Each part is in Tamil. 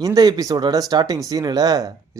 இந்த எபிசோடோட ஸ்டார்டிங் சீனில்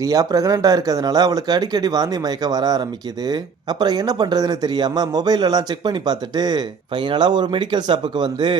ரியா பிரெக்னண்டா இருக்கிறதுனால அவளுக்கு அடிக்கடி வாந்தி மயக்கம் வர ஆரம்பிக்குது. அப்புறம் என்ன பண்றதுன்னு தெரியாம மொபைல் எல்லாம் செக் பண்ணி பார்த்துட்டு ஃபைனலா ஒரு மெடிக்கல் ஷாப்புக்கு வந்து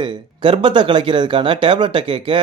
கர்ப்பத்தை கலைக்கிறதுக்கான டேப்லெட்டை கேட்க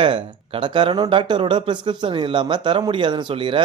கடைக்காரனும் டாக்டரோட பிரிஸ்கிரிப்ஷன் இல்லாம தர முடியாதுன்னு சொல்லிடுற.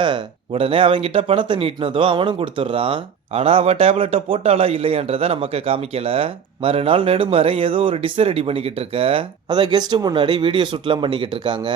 உடனே அவங்கிட்ட பணத்தை நீட்டினதும் அவனும் கொடுத்துட்றான். ஆனா அவ டேப்லெட்டை போட்டாளா இல்லையன்றத நமக்கு காமிக்கல. மறுநாள் நெடுமாற ஏதோ ஒரு டிஷ் ரெடி பண்ணிக்கிட்டு இருக்க. அதை கெஸ்ட் முன்னாடி வீடியோ ஷூட்லாம் பண்ணிக்கிட்டு இருக்காங்க.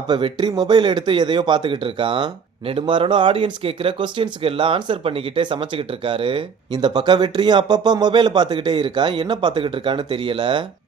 அப்ப வெற்றி மொபைல் எடுத்து எதையோ பார்த்துக்கிட்டு இருக்கான். நெடுமாறனும் ஆடியன்ஸ் கேட்கிற கொஸ்டின்ஸ்க்கு எல்லாம் ஆன்சர் பண்ணிக்கிட்டே சமைச்சுக்கிட்டு இருக்காரு. இந்த பக்கம் வெற்றியும் அப்பப்ப மொபைல பார்த்துக்கிட்டே இருக்கான். என்ன பார்த்துக்கிட்டு இருக்கான்னு தெரியல.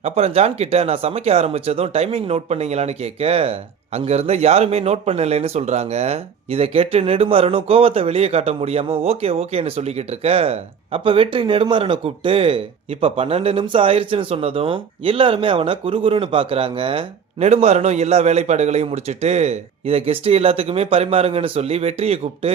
அப்புறம் ஜான் கிட்ட நான் சமைக்க ஆரம்பிச்சதும் டைமிங் நோட் பண்ணீங்களான்னு கேட்க அங்க இருந்த யாருமே நோட் பண்ணலைன்னு சொல்றாங்க. இதை கேட்டு நெடுமாறனும் கோவத்தை வெளியே காட்ட முடியாம ஓகே ஓகேன்னு சொல்லிக்கிட்டு இருக்க. அப்ப வெற்றி நெடுமாறனை கூப்பிட்டு இப்ப 12 நிமிஷம் ஆயிருச்சுன்னு சொன்னதும் எல்லாருமே அவனை குறுகுறுன்னு பாக்குறாங்க. நெடுமாறனும் எல்லா வேலைப்பாடுகளையும் முடிச்சிட்டு இதை கெஸ்ட் எல்லாத்துக்குமே பரிமாறுங்கன்னு சொல்லி வெற்றியை கூப்பிட்டு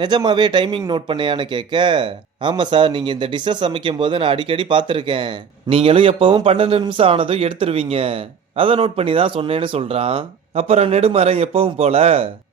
நிஜமாவே டைமிங் நோட் பண்ணையான்னு கேட்க ஆமா சார், நீங்க இந்த டிஷ்ஷை சமைக்கும் போது நான் அடிக்கடி பார்த்துருக்கேன். நீங்களும் எப்பவும் 12 நிமிஷம் ஆனதும் எடுத்துருவீங்க. அதை நோட் பண்ணி தான் சொன்னேன்னு சொல்றான். அப்புறம் நெடுமாறன் எப்பவும் போல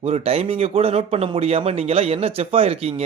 ஒரு டைமிங்க கூட நோட் பண்ண முடியாம நீங்களாம் என்ன செஃப்பா இருக்கீங்க?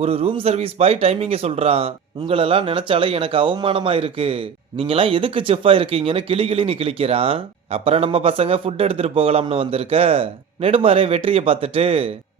ஒரு ரூம் சர்வீஸ் பாய் டைமிங்க சொல்றான். உங்களெல்லாம் நினைச்சாலே எனக்கு அவமானமா இருக்கு. நீங்களாம் எதுக்கு செஃப்பா இருக்கீங்கன்னு கிளிகிளின்னு கிழிக்கிறான். அப்புறம் நம்ம பசங்க ஃபுட் எடுத்துட்டு போகலாம்னு வந்திருக்க. நெடுமாறன் வெற்றியை பார்த்துட்டு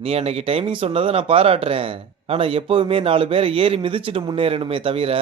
நீ அன்னைக்கு டைமிங் சொன்னதை நான் பாராட்டுறேன். ஆனா எப்பவுமே 4 பேரை ஏறி மிதிச்சுட்டு முன்னேறணுமே தவிர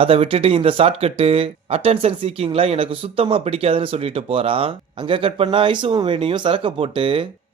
அதை விட்டுட்டு இந்த ஷார்ட்கட்டு அட்டென்ஷன் சீக்கிங்லாம் எனக்கு சுத்தமா பிடிக்காதுன்னு சொல்லிட்டு போறான். அங்க கட் பண்ணா ஐசுவும் வேணியும் சரக்க போட்டு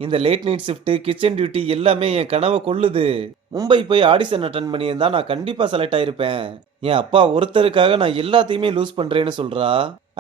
இந்த late night shift kitchen duty எல்லாமே என் கனவை கொள்ளுது. மும்பை போய் ஆடிஷன் அட்டன் பண்ணியிருந்தா நான் கண்டிப்பா செலக்ட் ஆயிருப்பேன். என் அப்பா ஒருத்தருக்காக நான் எல்லாத்தையுமே லூஸ் பண்றேன்னு சொல்றா.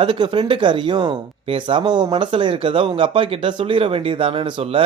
அதுக்கு ஃப்ரெண்டுக்காரியும் பேசாம உன் மனசுல இருக்கதா உங்க அப்பா கிட்ட சொல்லிட வேண்டியதானு சொல்ல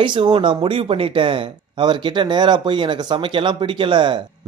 ஐசுவும் நான் முடிவு பண்ணிட்டேன். அவர்கிட்ட நேரா போய் எனக்கு சமைக்கலாம் பிடிக்கல,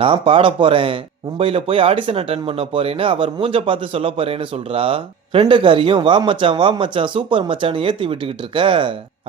நான் பாட போறேன், மும்பையில போய் ஆடிஷன் அட்டன் பண்ண போறேன்னு அவர் மூஞ்ச பார்த்து சொல்ல போறேன்னு சொல்றா. ஃப்ரெண்டுக்காரியும் வா மச்சான் சூப்பர் மச்சான்னு ஏத்தி விட்டுக்கிட்டு இருக்க.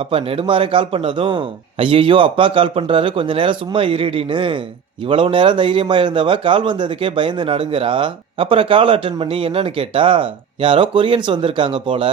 அப்ப நெடுமாறன் கால் பண்ணதும் ஐயோ அப்பா கால் பண்றாரு, கொஞ்ச நேரம் சும்மா இருடின்னு இவ்வளவு நேரம் தைரியமா இருந்தவ கால் வந்ததுக்கே பயந்து நடுங்குறா. அப்புறம் கால் அட்டன் பண்ணி என்னன்னு கேட்டா யாரோ கொரியன்ஸ் வந்திருக்காங்க போல.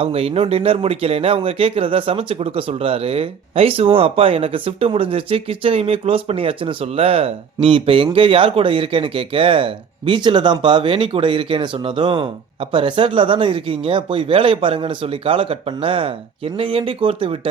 அவங்க இன்னும் டின்னர் முடிக்கலைன்னு அவங்க கேக்குறத சமைச்சு கொடுக்க சொல்றாரு. ஐசுவும் அப்பா எனக்கு ஷிஃப்ட் முடிஞ்சிருச்சு, கிச்சனையுமே க்ளோஸ் பண்ணியாச்சுன்னு சொல்ல நீ இப்ப எங்க யார் கூட இருக்கேன்னு கேட்க பீச்சில் தான்ப்பா வேணி கூட இருக்கேன்னு சொன்னதும் அப்ப ரெசார்ட்ல தானே இருக்கீங்க, போய் வேலையை பாருங்கன்னு சொல்லி காலை கட் பண்ண என்ன ஏண்டி கோர்த்து விட்ட,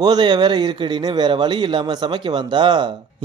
போதைய வேற இருக்குடின்னு வேற வழி இல்லாம சமைக்க வந்தா.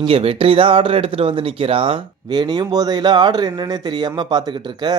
இங்க வெற்றி தான் ஆர்டர் எடுத்துட்டு வந்து நிக்கிறான். வேணியும் போதையில ஆர்டர் என்னன்னு தெரியாம பாத்துக்கிட்டு இருக்க.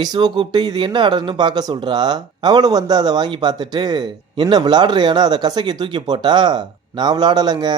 ஐசுவை கூப்பிட்டு இது என்ன ஆர்டர்னு பார்க்க சொல்றா. அவளும் வந்து அதை வாங்கி பார்த்துட்டு என்ன விளையாடுறியானா அதை கசக்கி தூக்கி போட்டா நான் விளையாடலைங்க,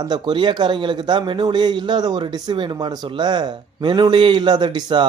அந்த கொரியாக்காரங்களுக்கு தான் மெனுவிலேயே இல்லாத ஒரு டிஷ் வேணுமான்னு சொல்ல மெனுவிலேயே இல்லாத டிஷ்ஷா,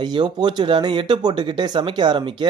ஐயோ போச்சுடான்னு எட்டு போட்டுக்கிட்டே சமைக்க ஆரம்பிக்க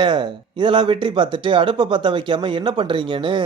இதெல்லாம் வெற்றி பார்த்துட்டு அடுப்பை பத்த வைக்காம என்ன பண்றீங்கன்னு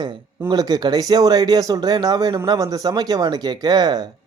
உங்களுக்கு கடைசியா ஒரு ஐடியா சொல்றேன், நான் வேணும்னா வந்து சமைக்கவான்னு கேட்க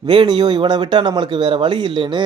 வேணியும் இவனை விட்டா நம்மளுக்கு வேற வழி இல்லைன்னு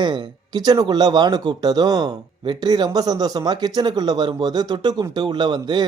கிச்சனுக்குள்ள வானு கூப்பிட்டதும் வெற்றி ரொம்ப சந்தோஷமா கிச்சனுக்குள்ள வரும்போது தொட்டு கும்பிட்டு உள்ள வந்து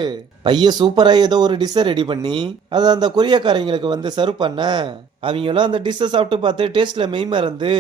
பையன் சூப்பரா ஏதோ ஒரு டிஷ்ஷை ரெடி பண்ணி அதை அந்த கொரியாக்காரங்களுக்கு வந்து சர்வ் பண்ண அவங்களும் அந்த டிஷ்ஷை சாப்பிட்டு பார்த்து டேஸ்ட்ல மெய் மறந்து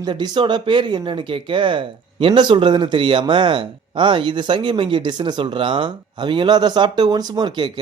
இந்த டிஷ்ஷோட பேர் என்னன்னு கேட்க என்ன சொல்றதுன்னு தெரியாம இது சங்கி மங்கி டிஷ்னு சொல்றான். அவங்களும் அதை சாப்பிட்டு ஒன்ஸ் மோர் கேட்க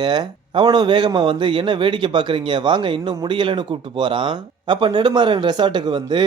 அவனும் வேகமா வந்து என்ன வேடிக்கை பாக்குறீங்க வாங்க இன்னும் முடியலன்னு கூப்பிட்டு போறான். அப்ப நெடுமாறன் ரெசார்ட்டுக்கு வந்து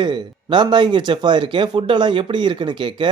நான் தான் இங்க செஃப்பா இருக்கேன், ஃபுட்டெல்லாம் எப்படி இருக்குன்னு கேட்க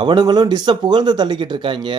அவனுங்களும் டிஷ்ஷை புகழ்ந்து தள்ளிக்கிட்டு இருக்காங்க.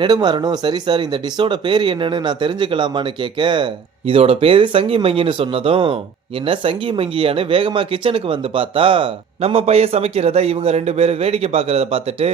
நெடுமாறனும் சரி சார் இந்த டிஷ்ஷோட பேர் என்னன்னு நான் தெரிஞ்சுக்கலாமான்னு கேட்க இதோட பேரு சங்கி மங்கின்னு சொன்னதும் என்ன சங்கி மங்கியான்னு வேகமா கிச்சனுக்கு வந்து பார்த்தா நம்ம பையன் சமைக்கிறத இவங்க 2 பேரும் வேடிக்கை பாக்குறத பார்த்துட்டு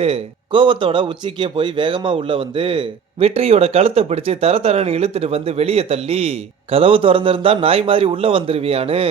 கோவத்தோட உச்சிக்கே போய் வேகமா உள்ள வந்து வெற்றியோட கழுத்தை பிடிச்சு தரன்னு இழுத்துட்டு வந்து வெளியே தள்ளி கதவு திறந்திருந்தா நாய் மாதிரி உள்ள வந்துருவியான்னு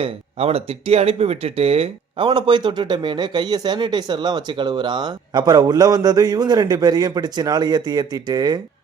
அவனை திட்டி அனுப்பி விட்டுட்டு அவனை போய் தொட்டுட்டமேனு கைய சானிடைசர்லாம் வச்சு கழுவுறான். அப்புறம் உள்ள வந்ததும் இவங்க 2 பேரையும் பிடிச்சு 4 ஏத்திட்டு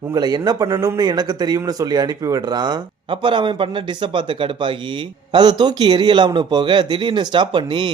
உங்களை என்ன பண்ணணும்னு எனக்கு தெரியும்னு சொல்லி அனுப்பி விடுறான். அப்புறம் அவன் பண்ண டிஷ்ஷை பார்த்து கடுப்பாகி அதை தூக்கி எரியலாம்னு போக திடீர்னு ஸ்டாப் பண்ணி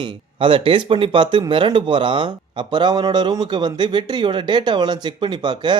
அதை டேஸ்ட் பண்ணி பார்த்து மிரண்டு போறான். அப்புறம் அவனோட ரூமுக்கு வந்து வெற்றியோட டேட்டாவெல்லாம் செக் பண்ணி பார்க்க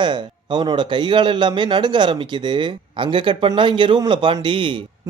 அவனோட கைகால் எல்லாமே நடுங்க ஆரம்பிக்குது. அங்க கட் பண்ணா இங்க ரூம்ல பாண்டி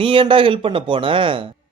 நீ ஏன்டா ஹெல்ப் பண்ண போன,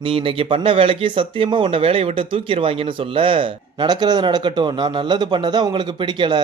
நீ இன்னைக்கு பண்ண வேலைக்கு சத்தியமா உன்னை வேலையை விட்டு தூக்கிடுவாங்கன்னு சொல்ல நடக்கிறது நடக்கட்டும், நான் நல்லது பண்ணதை அவங்களுக்கு பிடிக்கல,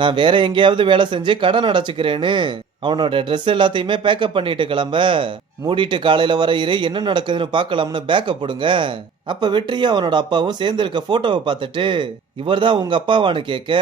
நான் வேற எங்கேயாவது வேலை செஞ்சு கடன் அடைச்சுக்கிறேன்னு அவனோட ட்ரெஸ் எல்லாத்தையுமே பேக்கப் பண்ணிட்டு கிளம்ப, மூடிட்டு காலையில வர இரு என்ன நடக்குதுன்னு பார்க்கலாம்னு பேக்கப் போடுங்க. அப்ப வெற்றியும் அவனோட அப்பாவும் சேர்ந்து இருக்க போட்டோவை பார்த்துட்டு, இவர்தான் உங்க அப்பாவான்னு கேட்க,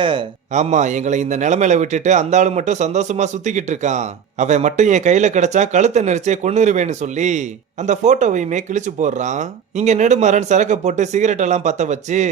ஆமா எங்களை இந்த நிலைமையில விட்டுட்டு அந்த ஆளு மட்டும் சந்தோஷமா சுத்திக்கிட்டு இருக்கான். அவன் மட்டும் என் கையில கிடைச்சா கழுத்தை நெரிச்சே கொன்னுருவேன்னு சொல்லி அந்த போட்டோவையுமே கிழிச்சு போடுறான். இங்க நெடுமாறன் சரக்க போட்டு சிகரெட் எல்லாம் பத்த வச்சு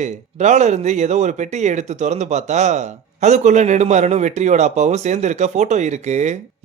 டிரால இருந்து ஏதோ ஒரு பெட்டியை எடுத்து திறந்து பார்த்தா, அதுக்குள்ள நெடுமாறனும் வெற்றியோட அப்பாவும் சேர்ந்து இருக்க போட்டோ இருக்கு.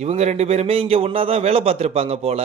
இவங்க 2 பேருமே இங்க ஒன்னாதான் வேலை பார்த்திருப்பாங்க போல.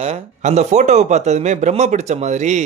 அந்த போட்டோவை பார்த்ததுமே பிரம்ம பிடிச்ச மாதிரி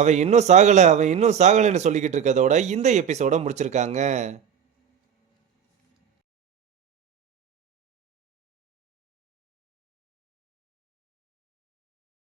அவன் இன்னும் சாகல அவன் இன்னும் சாகலைன்னு சொல்லிக்கிட்டு இருக்கதோட இந்த எபிசோட முடிச்சிருக்காங்க.